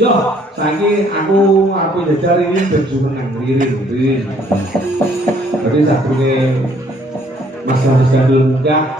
Yo, saiki aku jajar ini baju menang liring. Jadi sabune Mas Haris Gandul enggak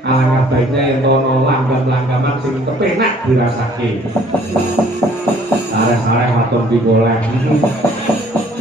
alangkah baiknya yang tono langgam-langgaman sing kepenak dirasake. Arek-arek waton digoleh.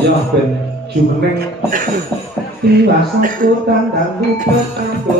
Yo ben jumeneng dewasa kutang dan lupa aku.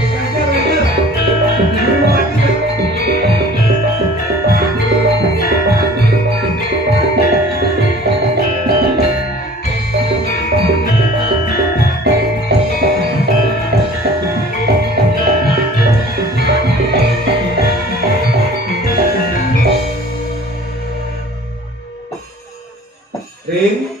Ring.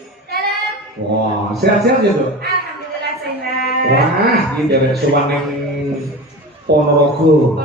Wah, sehat-sehat ya tuh? Alhamdulillah sehat. Wah, ini dari sowan yang Ponorogo.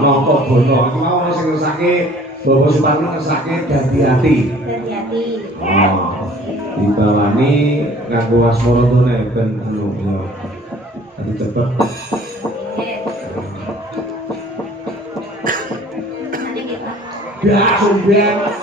Nongko Bono, itu mau sing ngesake Bapak Suparno ngesake Dadi-ati. Hati-hati. Oh, ditawani nganggo asmara tune ben anu ya. Tadi cepet. Nanti kita. Ya, sumpah.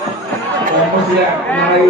Kamu siap mulai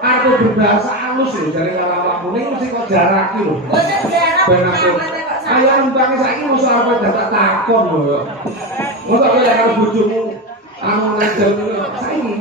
aku berbahasa halus loh dari lama-lama ini mesti kok jarak loh. Boten jarak. Ayo numpangnya saiki musuh apa dadak takon lho. Mosok kowe lek karo bojomu anu ngajel saiki.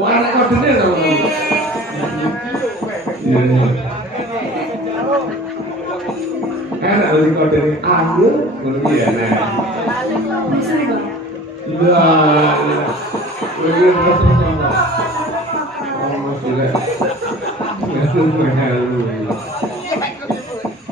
Wah, nek kodene to. Enak lho kodene anggur ngono iki ya. Bisa nih bang. Iya. Kowe oh, gila.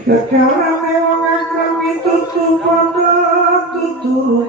Sekarang memang akan tutup pada tutup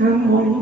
kamu.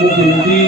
Mugi-mugi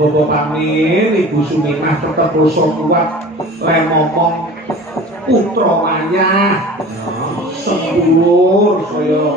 Bapak Pamin, Ibu Suminah tetap rasa kuat len ngomong putra wayah sempulur saya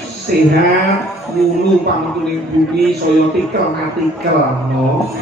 sehat lulu pamituning bumi saya tikel ngatikel no.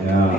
Ya.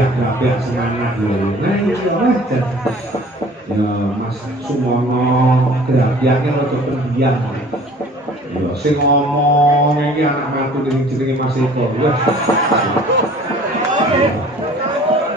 Grapiak semangat lho. Nah, iya wajar. Ya Mas Sumono grabyaknya rada pendiam. Ya sing ngomong iki anak mantu ning jenenge Mas Eko. Wah.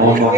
Ngomong.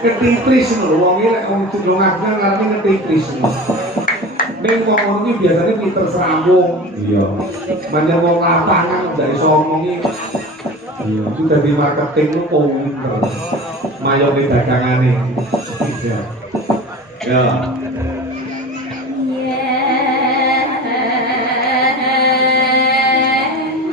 Ketipris lho wong iki lek wong Tulungagung ngarep ketipris. Ning wong iki biasane pinter serambung. Iya. Manjen wong lapangan dari ngomong iki. Iya, itu dari marketing lu pinter. Mayone dagangane. Iya. Ya.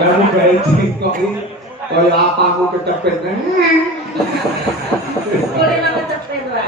Kamu gaya jengkok ini kaya apa aku kecepet Boleh lah kecepet Pak.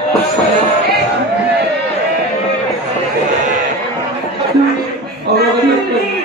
Oh kecepet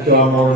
itu mau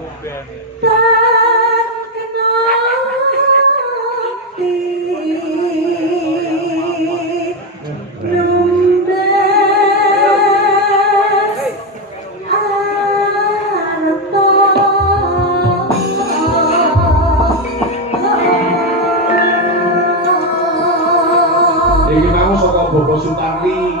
Bapak Sutarli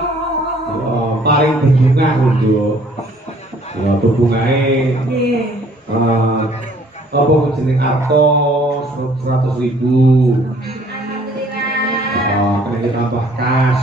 paling berbunga lho. Ya berbungae apa jeneng arto 100.000. Oh, kena tambah kas.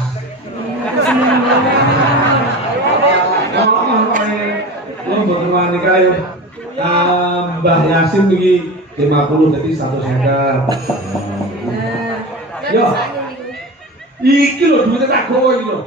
Lo mboten wani kae. Mbah Yasin iki 50 dadi 150. Yo. Iki lho duwite tak gowo iki lho.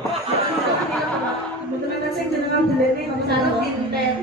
Mboten ana sing jenengan delene kok salah pinten.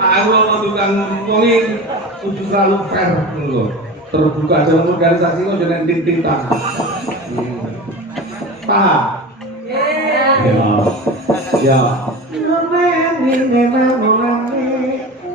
Aku mau tukang wong kudu selalu fair lho. Terbuka dalam organisasi kok jeneng tintintan. Pak. Ya.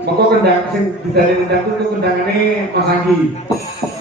Moko kendang sing didane kendang itu kendangane Mas Anggi.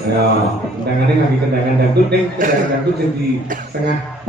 Ya, kendangane ngangge kendangan dangdut ning kendangan dangdut sing di tengah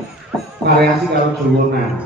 variasi karo jolonan.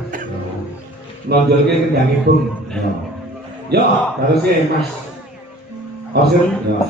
Nonjolke kendangipun. Ya, terus ya Mas. Osin. Ya.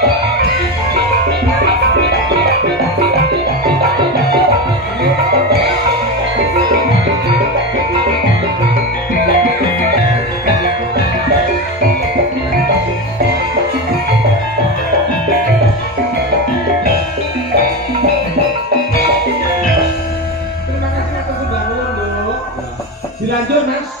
Dilanjut mas,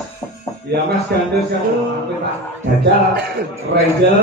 ya mas ganti siapa? Jajal, Rangel,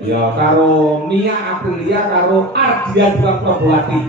ya karo Mia Aprilia, karo Ardia Dua Probowati.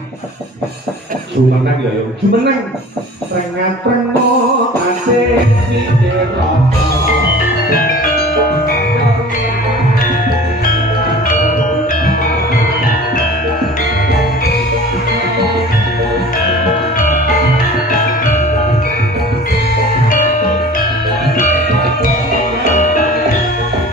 Jumenang ya, jumenang. Tengah-tengah asik pikir rasa.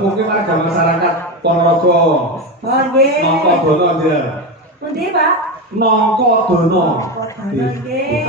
Mungkin warga masyarakat Ponorogo. Oh nggih. Nongko dono dia. Pundi, Pak? Nongko dono. Nggih.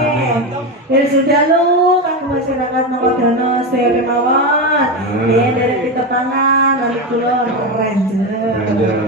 Ya sudah lu kan masyarakat Nongkodono sedaya mawon. Nggih dari Pitepangan lan kula Ranger.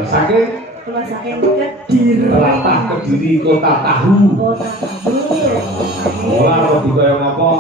Saking Kula saking Kediri. Telatah Kediri Kota Tahu. Kota Tahu. Ora kok dikaya ngapa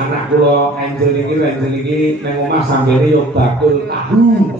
anak kula Angel iki nang omah sambene yo bakul tahu.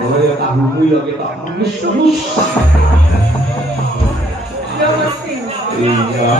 Oh ya tahumu yo ketok nus. Yo mesti. Iya.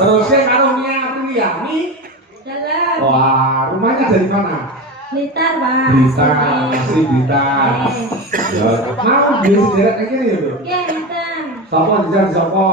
Terus karo Mia Aprilia, Mi. Jalan. Wah, rumahnya dari mana? Blitar, Pak. Blitar, masih Blitar. Ya, mau dia sederek kayak gini ya, Bro? Iya, Blitar. Sapa dijar sapa?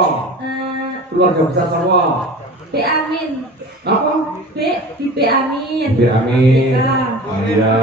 Keluarga besar sapa? B Amin. Apa? B Amin. B Amin. Iya. Iya.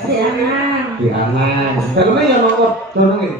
B Aman. Dihanang. Daleme ya mongko donenge.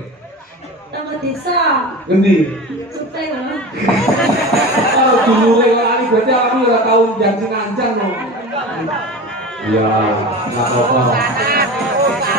Tengah desa. Ngendi? Supaya lho. Kalau dulure lali berarti aku ora tau janji-janjan no. Iya, enggak apa-apa.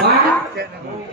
Wah.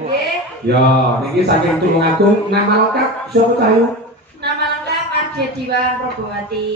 Nggih. Ya, niki saking Tulung Agung nama lengkap siapa tahu? Nama lengkap Ardia Diwang Probowati.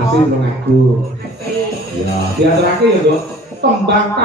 Asli Tulung Agung. Asli. Ya, diaturake ya, Nduk. Tembang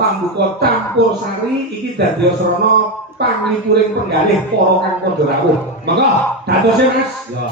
pambuka campur sari iki dadi srana panglipuring penggalih para kang padha rawuh. Monggo, dadose Mas. Ya.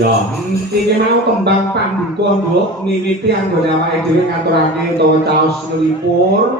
Ya, iki mau tembang pandhuka nduk miwiti anggone awake dhewe ngaturake utawa caos nglipur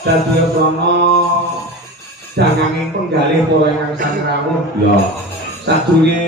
dadi prana danganging penggalih para ingkang sami rawuh. Ya, sadurunge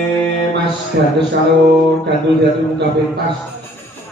Mas Gandus karo Gandul Datu muga pentas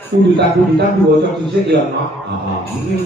kundutan-kundutan diwaca dhisik ya, Nok. Heeh.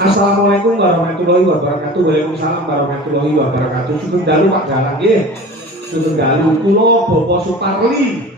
Assalamualaikum warahmatullahi wabarakatuh. Waalaikumsalam warahmatullahi wabarakatuh. Sugeng dalu Pak Dalang nggih. Sugeng dalu kula Bapak Suparli.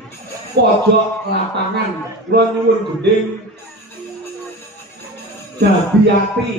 Pojok lapangan kula nyuwun gending Dabi ati.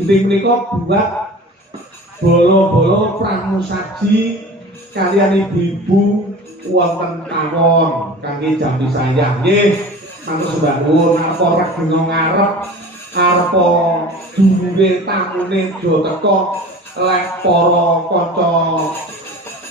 Gending menika buat bolo-bolo pramusaji kalian ibu-ibu wonten kawon kangge jambi sayang nggih. Matur sembah nuwun napa rek dina ngarep arepa dulure tamune do teka lek para kanca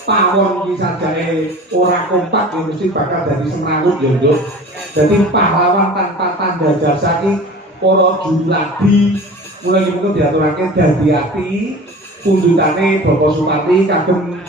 pawon iki sajake ora kompak ya mesti bakal dadi semrawut ya Nduk. Dadi pahlawan tanpa tanda jasa iki para jurladi mulai niku diaturake dadi ati pundutane Bapak Suparli kagem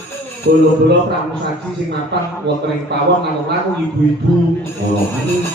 bolo-bolo pramusaji sing mapan wonten ing pawon laku ibu-ibu. Oh, ini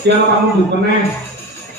ki ana pamundhut meneh.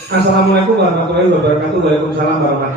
Assalamualaikum warahmatullahi wabarakatuh. Waalaikumsalam warahmatullahi wabarakatuh.